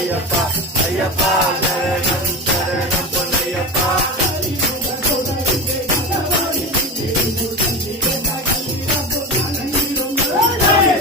பொன்னையப்பா ஐயப்பா சரணம் சரணம் பொன்னையப்பா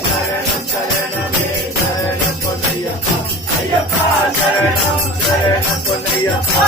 சரணம் சரணமே சரணம் பொன்னையப்பா ஐயப்பா சரணம் சரணம் பொன்னையப்பா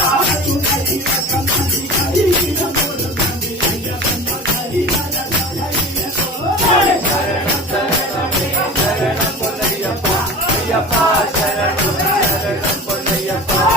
ஐயப்பா சரணம் சரணம் பொன்னையப்பா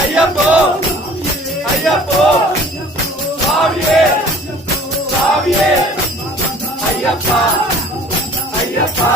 ஐயப்போ ஐயப்போ சாவியே சாவியே ஐயப்பா ஐயப்பா